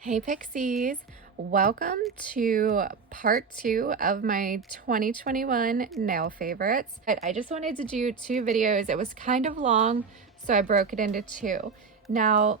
Hey Pixies, welcome to part 2 of my 2021 nail favorites. I just wanted to do 2 videos. It was kind of long, so I broke it into 2. Now,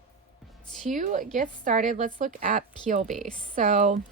to get started, let's look at peel base. So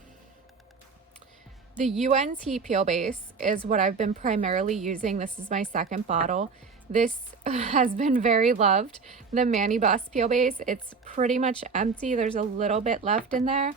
the UNT peel base is what I've been primarily using. This is my second bottle. This has been very loved. The Mani Bus peel base, it's pretty much empty. There's a little bit left in there.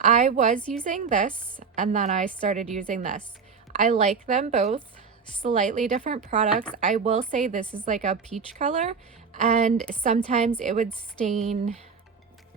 I was using this and then I started using this. I like them both, slightly different products. I will say this is like a peach color, and sometimes it would stain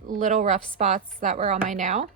little rough spots that were on my nail.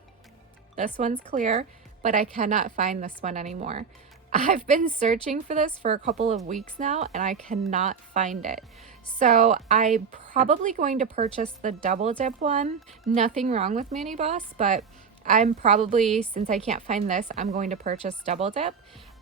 This one's clear, but I cannot find this one anymore. I've been searching for this for a couple of weeks now and I cannot find it. So I'm probably going to purchase the double dip one. Nothing wrong with Mani Boss, but I'm probably, since I can't find this, I'm going to purchase double dip.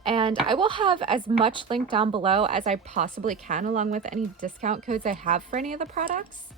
And I will have as much link down below as I possibly can, along with any discount codes I have for any of the products.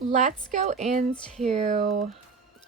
Let's go into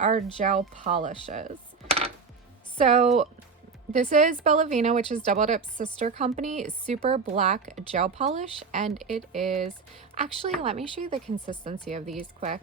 our gel polishes. So this is BellaVena, which is Double Dip's sister company, Super Black Gel Polish, and it is, actually, let me show you the consistency of these quick.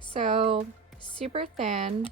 So super thin,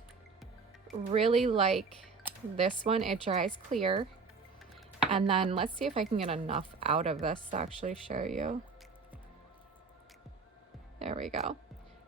really like this one, it dries clear. And then let's see if I can get enough out of this to actually show you. There we go.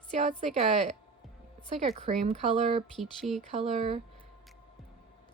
See how it's like a cream color, peachy color,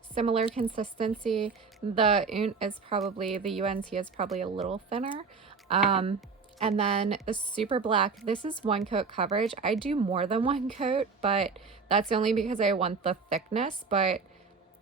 similar consistency. The UNT is probably a little thinner. And then the Super Black, this is 1 coat coverage. I do more than 1 coat, but that's only because I want the thickness, but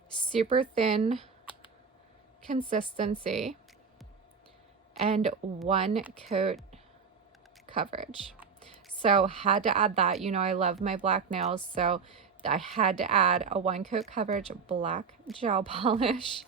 super thin consistency and 1 coat coverage. So had to add that. You know, I love my black nails, so I had to add a 1 coat coverage black gel polish.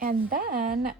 And then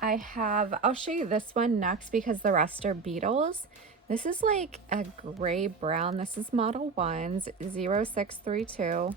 I'll show you this one next because the rest are Beetles. This is like a gray brown. This is Modelones 0632.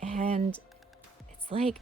And it's like,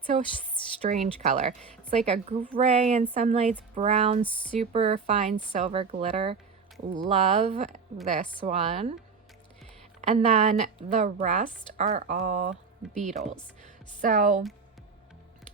so strange color. It's like a gray and some lights brown, super fine silver glitter. Love this one. And then the rest are all Beetles. So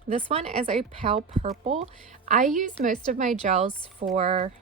this one is a pale purple. I use most of my gels for,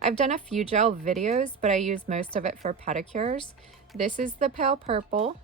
I've done a few gel videos, but I use most of it for pedicures. This is the pale purple.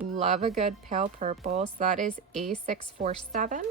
Love a good pale purple. So that is A647.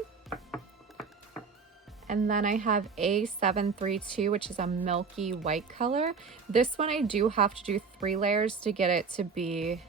And then I have A732, which is a milky white color. This one I do have to do 3 layers to get it to be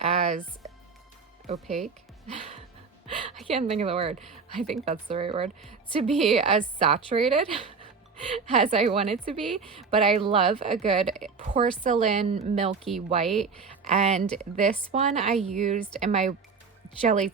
as opaque. I can't think of the word. I think that's the right word. To be as saturated as I want it to be, but I love a good porcelain milky white. And this one I used in my jelly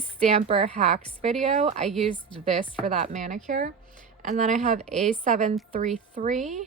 stamper hacks video. I used this for that manicure. And then I have A733.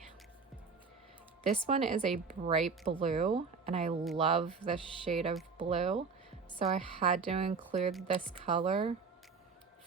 This one is a bright blue and I love the shade of blue, so I had to include this color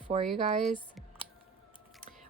for you guys.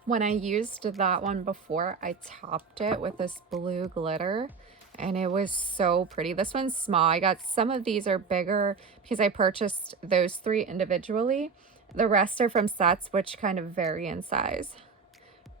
When I used that one before, I topped it with this blue glitter and it was so pretty. This one's small. I got some of these are bigger because I purchased those 3 individually. The rest are from sets, which kind of vary in size.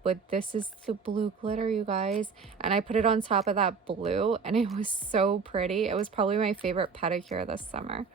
But this is the blue glitter, you guys. And I put it on top of that blue and it was so pretty. It was probably my favorite pedicure this summer.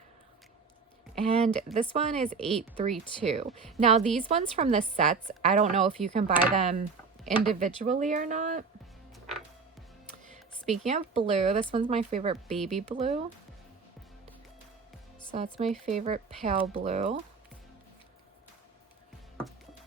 And this one is 832. Now these ones from the sets, I don't know if you can buy them individually or not. Speaking of blue, this one's my favorite baby blue. So that's my favorite pale blue.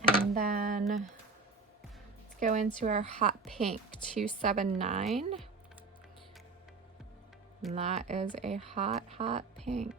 And then let's go into our hot pink 279. And that is a hot pink.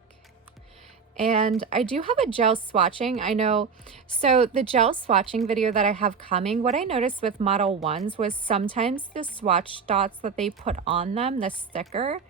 And I do have a gel swatching. I know, so the gel swatching video that I have coming, what I noticed with Modelones was sometimes the swatch dots that they put on them, the sticker,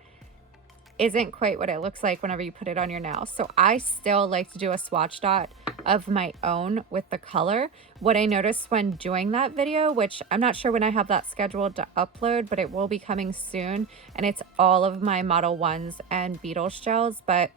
isn't quite what it looks like whenever you put it on your nail. So I still like to do a swatch dot of my own with the color. What I noticed when doing that video, which I'm not sure when I have that scheduled to upload, but it will be coming soon, and it's all of my Modelones and Beetles gels, but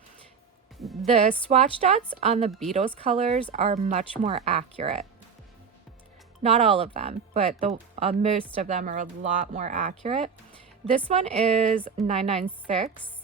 the swatch dots on the Beetles colors are much more accurate. Not all of them, but the most of them are a lot more accurate. This one is 996.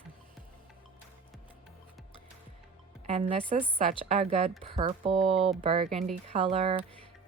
And this is such a good purple burgundy color.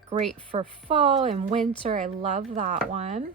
Great for fall and winter. I love that one.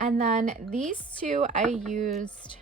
And then these two I used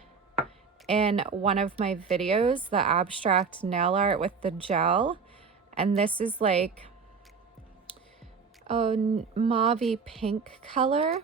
in one of my videos, the abstract nail art with the gel. And this is like a mauve pink color.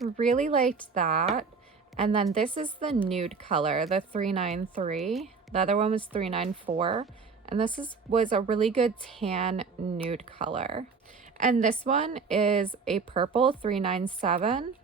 Really liked that. And then this is the nude color, the 393. The other one was 394. And this was a really good tan nude color. And this one is a purple 397.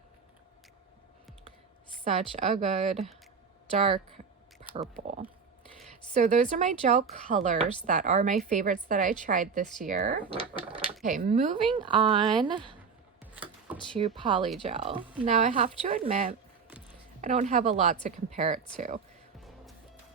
Such a good dark purple. So those are my gel colors that are my favorites that I tried this year. Okay, moving on to Polygel. Now I have to admit, I don't have a lot to compare it to,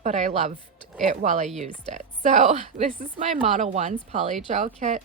but I loved it while I used it. So this is my Modelones Polygel kit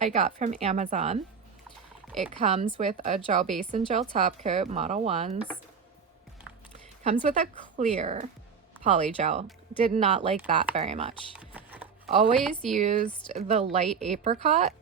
I got from Amazon. It comes with a gel base and gel top coat, Modelones. Comes with a clear polygel. Did not like that very much. Always used the light apricot.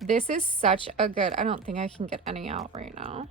This is such a good, I don't think I can get any out right now.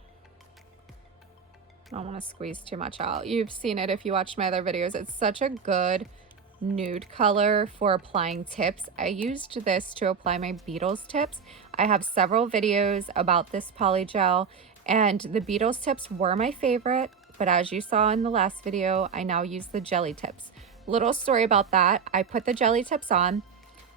I don't want to squeeze too much out. You've seen it if you watched my other videos. It's such a good nude color for applying tips. I used this to apply my Beetles tips. I have several videos about this polygel, and the Beetles tips were my favorite, but as you saw in the last video, I now use the jelly tips. Little story about that. I put the jelly tips on.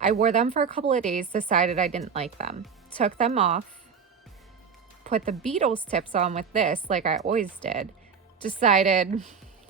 I wore them for a couple of days, decided I didn't like them. Took them off. Put the Beetles tips on with this, like I always did. Decided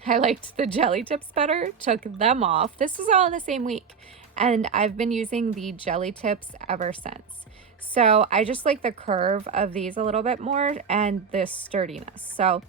I liked the jelly tips better. Took them off. This was all in the same week. And I've been using the jelly tips ever since. So I just like the curve of these a little bit more and the sturdiness. So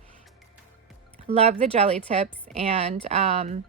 love the jelly tips. And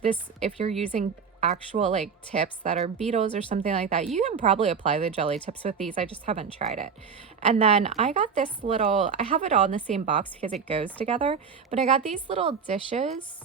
this, if you're using actual like tips that are Beetles or something like that, you can probably apply the jelly tips with these. I just haven't tried it. And then I got this little, I have it all in the same box because it goes together, but I got these little dishes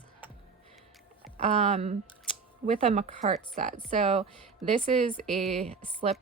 with a Makartt set. So this is a slip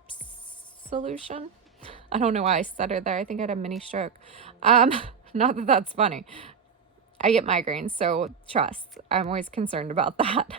solution. I don't know why I stuttered there. I think I had a mini stroke. Not that that's funny. I get migraines, so trust, I'm always concerned about that.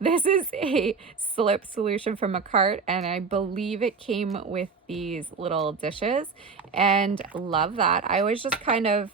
This is a slip solution from Makartt, and I believe it came with these little dishes, and love that. I always just kind of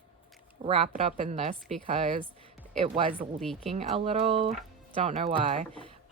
wrap it up in this because it was leaking a little. Don't know why,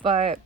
but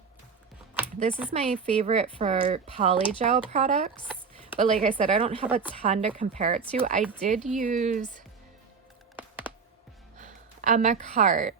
this is my favorite for polygel products. But like I said, I don't have a ton to compare it to. I did use a Makartt.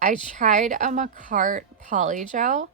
I tried a Makartt polygel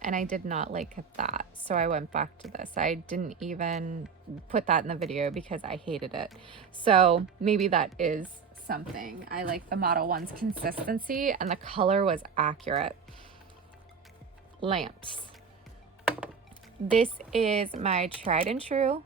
and I did not like that, so I went back to this. I didn't even put that in the video because I hated it. So maybe that is something. I like the Modelones consistency, and the color was accurate. Lamps. This is my tried and true.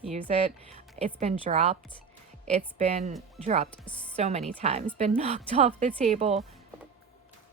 Use it. It's been dropped. It's been dropped so many times, been knocked off the table,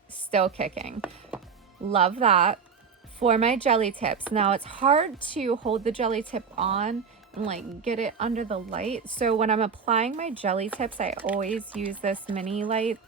still kicking. Love that. For my jelly tips, now it's hard to hold the jelly tip on and like get it under the light. So when I'm applying my jelly tips, I always use this mini light.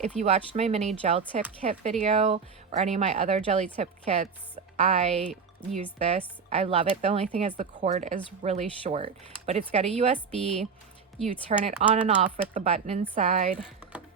If you watched my mini gel tip kit video or any of my other jelly tip kits, I use this. I love it. The only thing is the cord is really short, but it's got a USB. You turn it on and off with the button inside.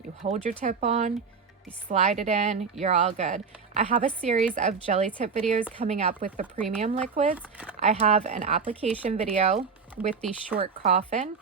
You hold your tip on, You slide it in, you're all good. I have a series of jelly tip videos coming up with the premium liquids. I have an application video with the short coffin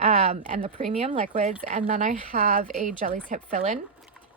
and the premium liquids, and then I have a jelly tip fill-in,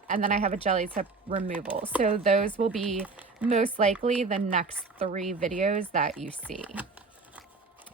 and then I have a jelly tip removal. So those will be most likely the next 3 videos that you see.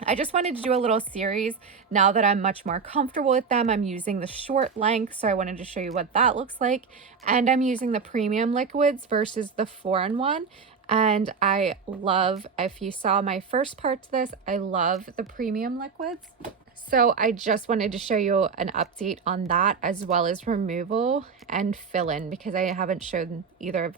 I just wanted to do a little series now that I'm much more comfortable with them. I'm using the short length, so I wanted to show you what that looks like. And I'm using the premium liquids versus the 4-in-1. And I love, if you saw my first part to this, I love the premium liquids. So I just wanted to show you an update on that, as well as removal and fill-in, because I haven't shown either of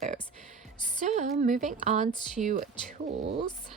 those. So moving on to tools,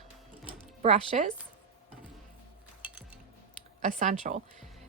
brushes. Essential.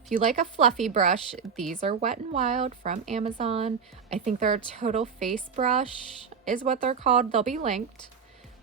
If you like a fluffy brush, these are Wet n Wild from Amazon. I think they're a total face brush is what they're called. They'll be linked.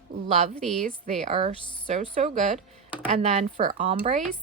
Love these. They are so good. And then for ombres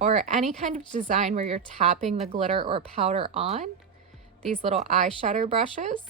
or any kind of design where you're tapping the glitter or powder on, these little eyeshadow brushes.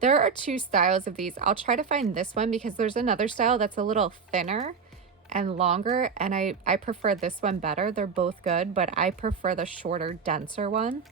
There are 2 styles of these. I'll try to find this one because there's another style that's a little thinner and longer, and I prefer this one better. They're both good, but I prefer the shorter, denser one.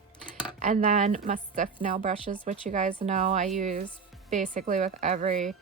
And then my stiff nail brushes, which you guys know I use basically with every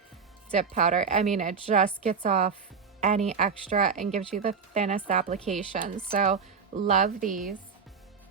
dip powder. I mean, it just gets off any extra and gives you the thinnest application. So love these.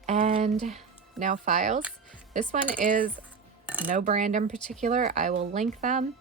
And nail files. This one is no brand in particular. I will link them.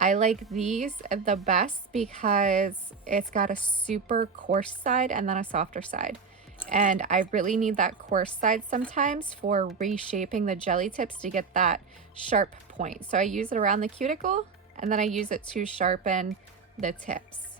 I like these the best because it's got a super coarse side and then a softer side. And I really need that coarse side sometimes for reshaping the jelly tips to get that sharp point. So I use it around the cuticle and then I use it to sharpen the tips.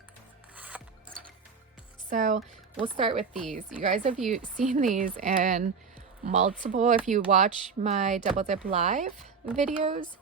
So we'll start with these. You guys have seen these in multiple, if you watch my Double Dip Live videos,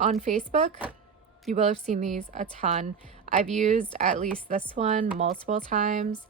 on Facebook, you will have seen these a ton. I've used at least this one multiple times.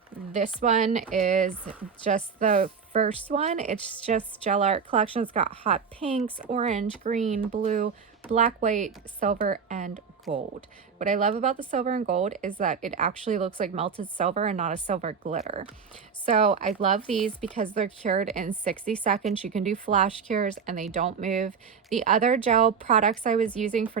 This one is just the first one. It's just gel art collection. It's got hot pinks, orange, green, blue, black, white, silver, and gold. What I love about the silver and gold is that it actually looks like melted silver and not a silver glitter. So I love these because they're cured in 60 seconds. You can do flash cures and they don't move. The other gel products I was using for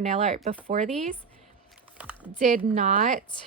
nail art before these did not.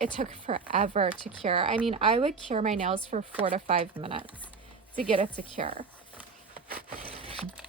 It took forever to cure. I mean, I would cure my nails for 4 to 5 minutes to get it to cure.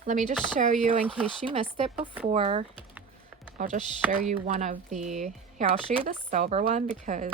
Let me just show you in case you missed it before. I'll just show you one of the, here, I'll show you the silver one because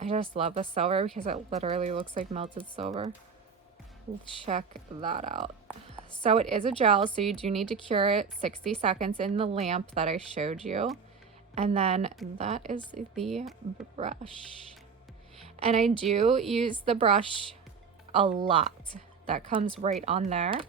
I just love the silver because it literally looks like melted silver. Check that out. So it is a gel, so you do need to cure it 60 seconds in the lamp that I showed you. And then that is the brush. And I do use the brush a lot. That comes right on there.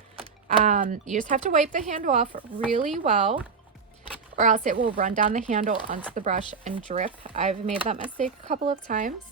You just have to wipe the handle off really well, or else it will run down the handle onto the brush and drip. I've made that mistake a couple of times.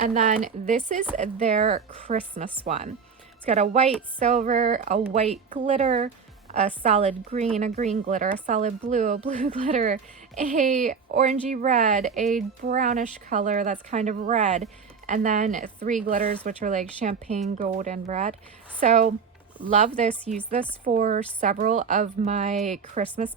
And then this is their Christmas one. It's got a white silver, a white glitter, a solid green, a green glitter, a solid blue, a blue glitter, a orangey red, a brownish color that's kind of red, and then 3 glitters which are like champagne gold and red. So love this. Use this for several of my Christmas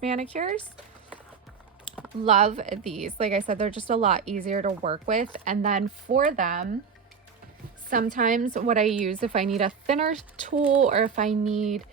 manicures. Love these. Like I said, they're just a lot easier to work with. And then for them, sometimes what I use if I need a thinner tool or if I need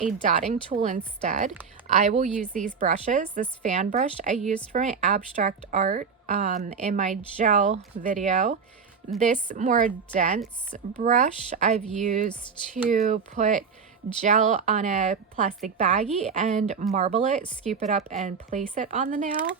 a dotting tool instead, I will use these brushes. This fan brush I used for my abstract art in my gel video. This more dense brush I've used to put gel on a plastic baggie and marble it, scoop it up and place it on the nail.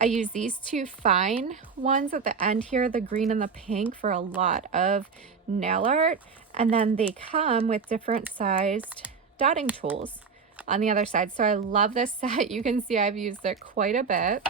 I use these 2 fine ones at the end here, the green and the pink, for a lot of nail art. And then they come with different sized dotting tools on the other side. So I love this set. You can see I've used it quite a bit.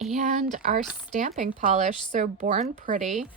And our stamping polish, so Born Pretty.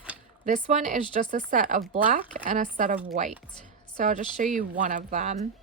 This one is just a set of black and a set of white. So So I'll just show you one of them.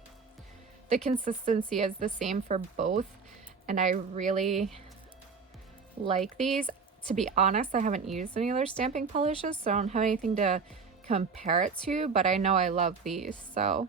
The consistency is the same for both, and I really like these. To be honest, I haven't used any other stamping polishes, so I don't have anything to compare it to, but I know I love these, so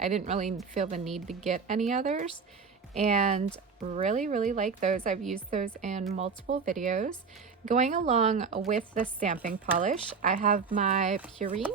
I didn't really feel the need to get any others, and really like those. I've used those in multiple videos. Going along with the stamping polish, I have my Pueen,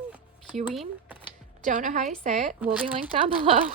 don't know how you say it, will be linked down below.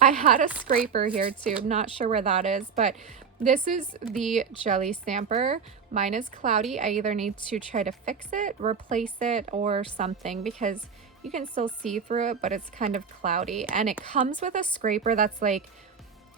I had a scraper here too, I'm not sure where that is, but this is the jelly stamper. Mine is cloudy. I either need to try to fix it, replace it, or something, because you can still see through it, but it's kind of cloudy. And it comes with a scraper that's like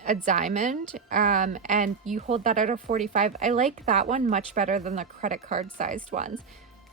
a diamond, and you hold that at a 45. I like that one much better than the credit card sized ones.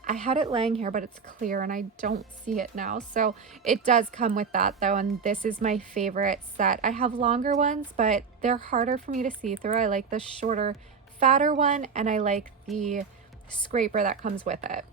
I had it laying here, but it's clear and I don't see it now. So it does come with that though, and this is my favorite set. I have longer ones, but they're harder for me to see through. I like the shorter, fatter one, and I like the scraper that comes with it.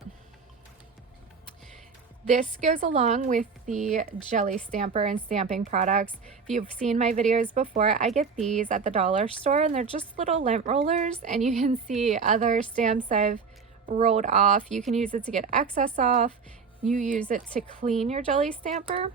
This goes along with the jelly stamper and stamping products. If you've seen my videos before, I get these at the dollar store, and they're just little lint rollers, and you can see other stamps I've rolled off. You can use it to get excess off. You use it to clean your jelly stamper.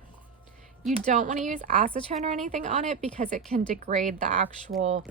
You don't want to use acetone or anything on it because it can degrade the actual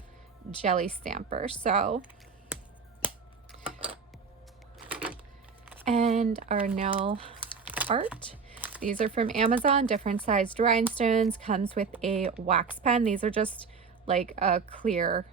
jelly stamper. So, and our nail art, these are from Amazon, different sized rhinestones, comes with a wax pen. These are just like a clear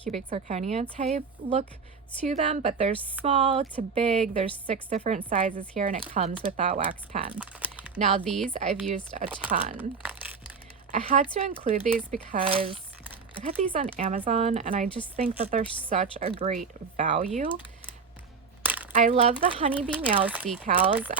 cubic zirconia type look to them, but there's small to big. There's 6 different sizes here, and it comes with that wax pen. Now these I've used a ton. I had to include these because I got these on Amazon, and I just think that they're such a great value. I love the HoneyBee Nails decals.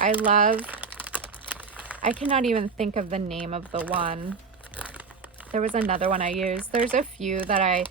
I cannot even think of the name of the one. There was another one I used. There's a few that I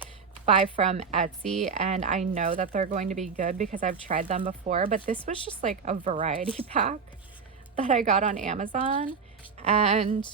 buy from Etsy, and I know that they're going to be good because I've tried them before, but this was just like a variety pack that I got on Amazon, and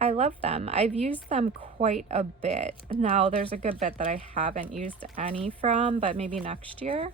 I love them. I've used them quite a bit. Now there's a good bit that I haven't used any from, but maybe next year.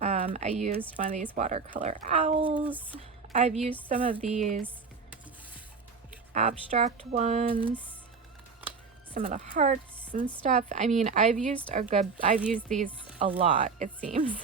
I used one of these watercolor owls. I've used some of these abstract ones, some of the hearts and stuff. I mean, I've used these a lot, it seems.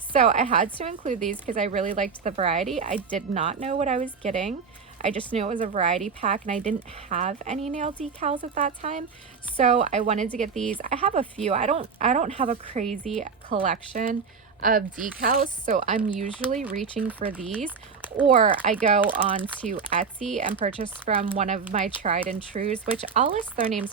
So I had to include these because I really liked the variety. I did not know what I was getting. I just knew it was a variety pack, and I didn't have any nail decals at that time, so I wanted to get these. I have a few. I don't have a crazy collection of decals, so I'm usually reaching for these, or I go on to Etsy and purchase from one of my tried and trues, which I'll list their names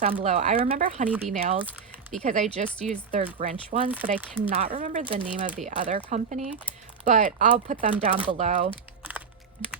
down below. I remember HoneyBee Nails because I just used their Grinch ones, but I cannot remember the name of the other company, but I'll put them down below.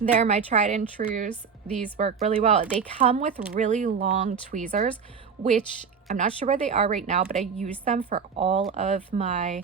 They're my tried and trues. These work really well. They come with really long tweezers, which I'm not sure where they are right now, but I use them for all of my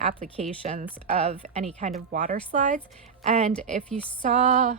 applications of any kind of water slides. And if you saw, I'm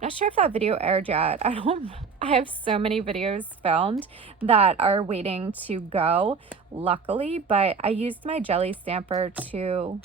not sure if that video aired yet. I have so many videos filmed that are waiting to go, luckily, but I used my jelly stamper to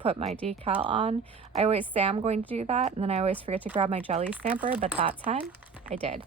put my decal on. I always say I'm going to do that, and then I always forget to grab my jelly stamper, but that time I did.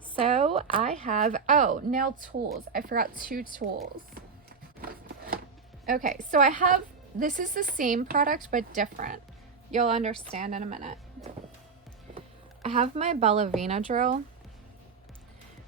So I have, oh, nail tools. I forgot 2 tools. Okay, so I have, this is the same product but different. You'll understand in a minute. I have my BellaVena drill,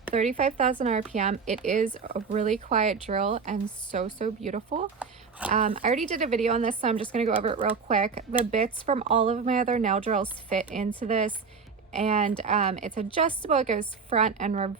35,000 RPM. It is a really quiet drill and so beautiful. I already did a video on this, so I'm just going to go over it real quick. The bits from all of my other nail drills fit into this, and it's adjustable. It goes front and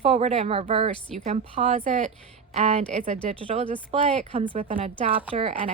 forward and reverse. You can pause it, and it's a digital display. It comes with an adapter and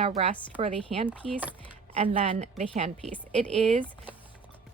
a rest for the handpiece, and then the handpiece. It is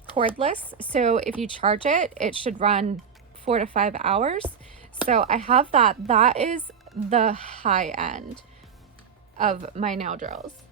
cordless, so if you charge it, it should run 4 to 5 hours. So I have that. That is the high end of my nail drills.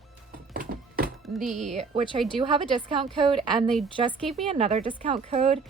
which I do have a discount code, and they just gave me another discount code.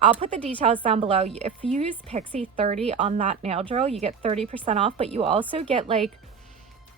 I'll put the details down below. If you use Pixie 30 on that nail drill, you get 30% off, but you also get like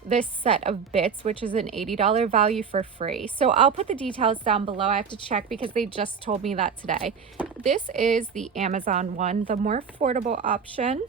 this set of bits, which is an $80 value, for free. So I'll put the details down below. I have to check because they just told me that today. This is the Amazon one, the more affordable option.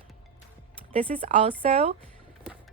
This is also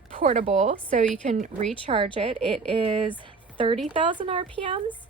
portable, so you can recharge it. It is 30,000 RPMs.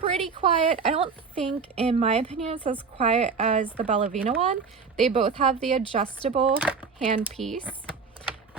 Pretty quiet. I don't think, in my opinion, it's as quiet as the BellaVena one. They both have the adjustable handpiece.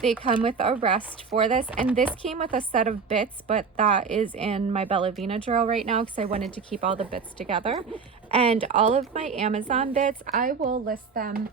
They come with a rest for this, and this came with a set of bits, but that is in my BellaVena drill right now because I wanted to keep all the bits together. And all of my Amazon bits, I will list them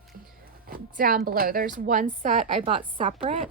down below. There's one set I bought separate.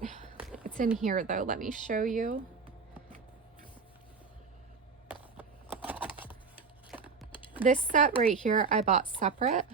It's in here though. Let me show you. This set right here I bought separate.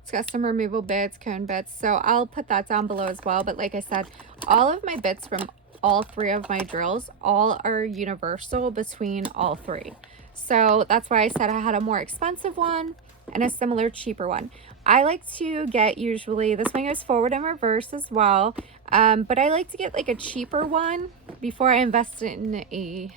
It's got some removable bits, cone bits, so I'll put that down below as well. But like I said, all of my bits from all three of my drills, all are universal between all three. So that's why I said I had a more expensive one and a similar cheaper one. I like to get, usually this one goes forward and reverse as well, but I like to get like a cheaper one before I invest in a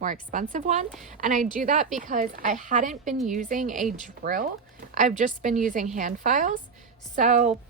more expensive one. And I do that because I hadn't been using a drill. I've just been using hand files. So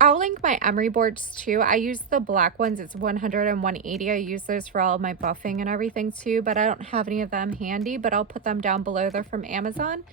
I'll link my Emory boards too. I use the black ones. It's 100 and 180. I use those for all of my buffing and everything too, but I don't have any of them handy, but I'll put them down below. They're from Amazon.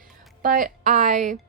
But I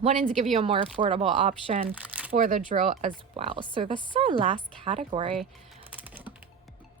wanted to give you a more affordable option for the drill as well. So this is our last category.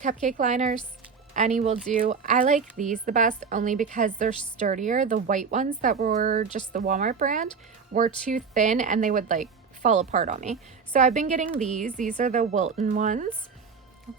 Cupcake liners. Any will do. I like these the best only because they're sturdier. The white ones that were just the Walmart brand were too thin and they would like fall apart on me. So I've been getting these. These are the Wilton ones.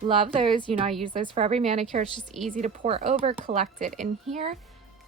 Love those. You know, I use those for every manicure. It's just easy to pour over, collect it in here,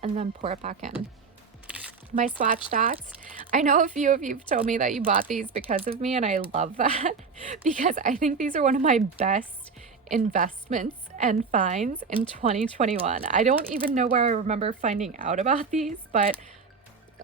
and then pour it back in. My Swatch Dots. I know a few of you have told me that you bought these because of me, and I love that because I think these are one of my best investments and finds in 2021. I don't even know where I remember finding out about these, but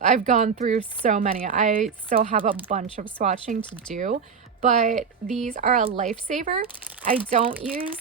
I've gone through so many. I still have a bunch of swatching to do, but these are a lifesaver. I don't use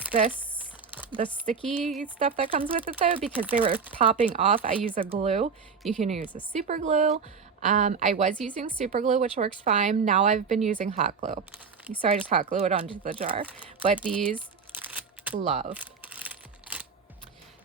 the sticky stuff that comes with it though, because they were popping off. I use a glue. You can use a super glue. I was using super glue, which works fine. Now I've been using hot glue. So I just hot glue it onto the jar. But these, love.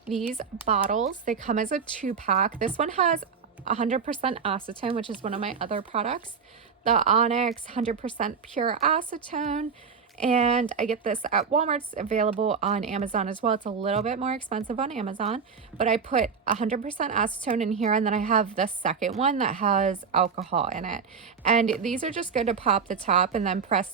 These bottles, they come as a 2-pack. This one has 100% acetone, which is one of my other products. The Onyx 100% pure acetone. And I get this at Walmart. It's available on Amazon as well. It's a little bit more expensive on Amazon, but I put 100% acetone in here, and then I have the second one that has alcohol in it. And these are just good to pop the top and then press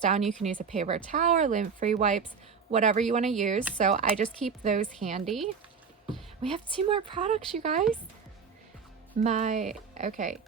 down. You can use a paper towel or lint-free wipes, whatever you want to use. So I just keep those handy. We have 2 more products, you guys. Okay.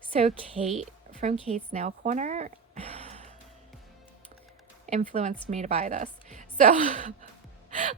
So Kate from Kate's Nail Corner influenced me to buy this. So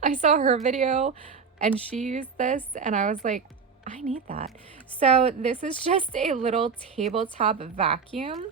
I saw her video and she used this and I was like, I need that. So this is just a little tabletop vacuum.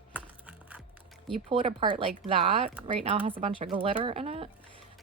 You pull it apart like that. Right now it has a bunch of glitter in it.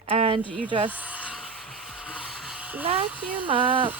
And you just vacuum up.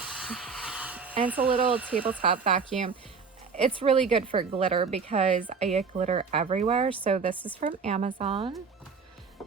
And it's a little tabletop vacuum. It's really good for glitter because I get glitter everywhere. So this is from Amazon.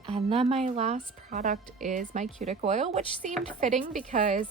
And then my last product is my Cuticle Oil, which seemed fitting because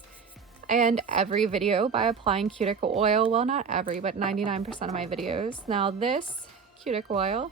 I end every video by applying Cuticle Oil. Well, not every, but 99% of my videos. Now this Cuticle Oil,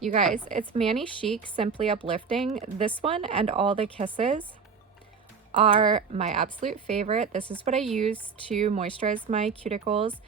you guys, it's Chic, Simply Uplifting. This one and All the Kisses are my absolute favorite. This is what I use to moisturize my cuticles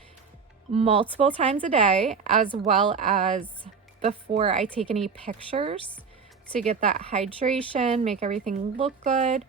multiple times a day, as well as before I take any pictures, to get that hydration, make everything look good.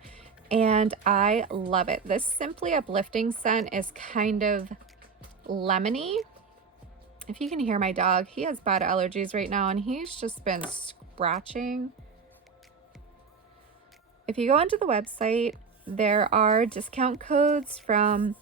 And I love it. This Simply Uplifting scent is kind of lemony. If you can hear my dog, he has bad allergies right now and he's just been scratching. If you go onto the website, there are discount codes from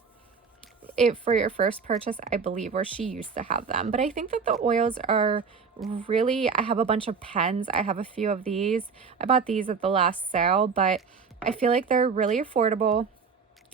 it for your first purchase, I believe, or she used to have them. But I think that the oils are really, I have a bunch of pens. I have a few of these. I bought these at the last sale, but I feel like they're really affordable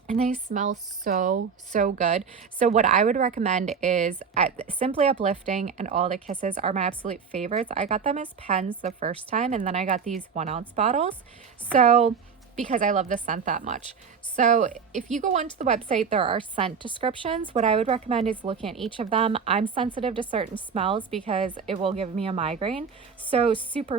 and they smell so, so good. So what I would recommend is Simply Uplifting and All the Kisses are my absolute favorites. I got them as pens the first time, and then I got these 1-ounce bottles. So because I love the scent that much. So if you go onto the website, there are scent descriptions. What I would recommend is looking at each of them. I'm sensitive to certain smells because it will give me a migraine. So super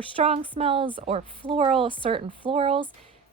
strong smells or certain florals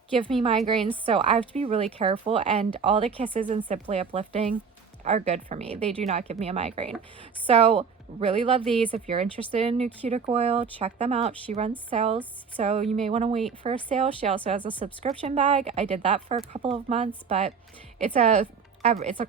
give me migraines. So I have to be really careful, and All the Kisses and Simply Uplifting are good for me. They do not give me a migraine. So really love these. If you're interested in new Cuticle Oil, check them out. She runs sales, so you may want to wait for a sale. She also has a subscription bag. I did that for a couple of months, but it's a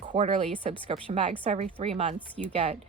quarterly subscription bag. So every 3 months you get,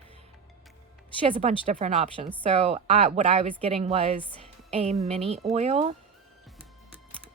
she has a bunch of different options. So what I was getting was a mini oil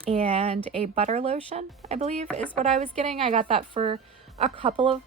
and a butter lotion, I believe is what I was getting. I got that for a couple of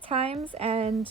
times and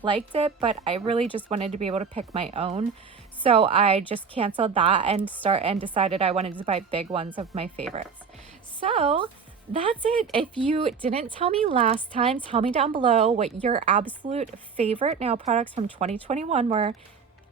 liked it, but I really just wanted to be able to pick my own. So I just canceled that and decided I wanted to buy big ones of my favorites. So that's it. If you didn't tell me last time, tell me down below what your absolute favorite nail products from 2021 were.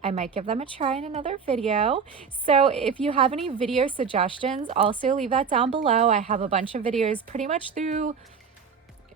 I might give them a try in another video. So if you have any video suggestions, also leave that down below. I have a bunch of videos pretty much through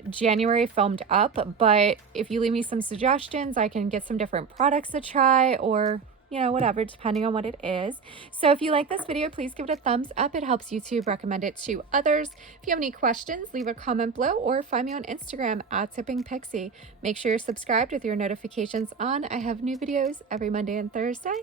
January filmed up, but if you leave me some suggestions, I can get some different products to try, or whatever, depending on what it is. So if you like this video, please give it a thumbs up. It helps YouTube recommend it to others. If you have any questions, leave a comment below or find me on Instagram at @tippingpixie. Make sure you're subscribed with your notifications on. I have new videos every Monday and Thursday.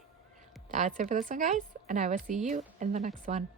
That's it for this one, guys, and I will see you in the next one.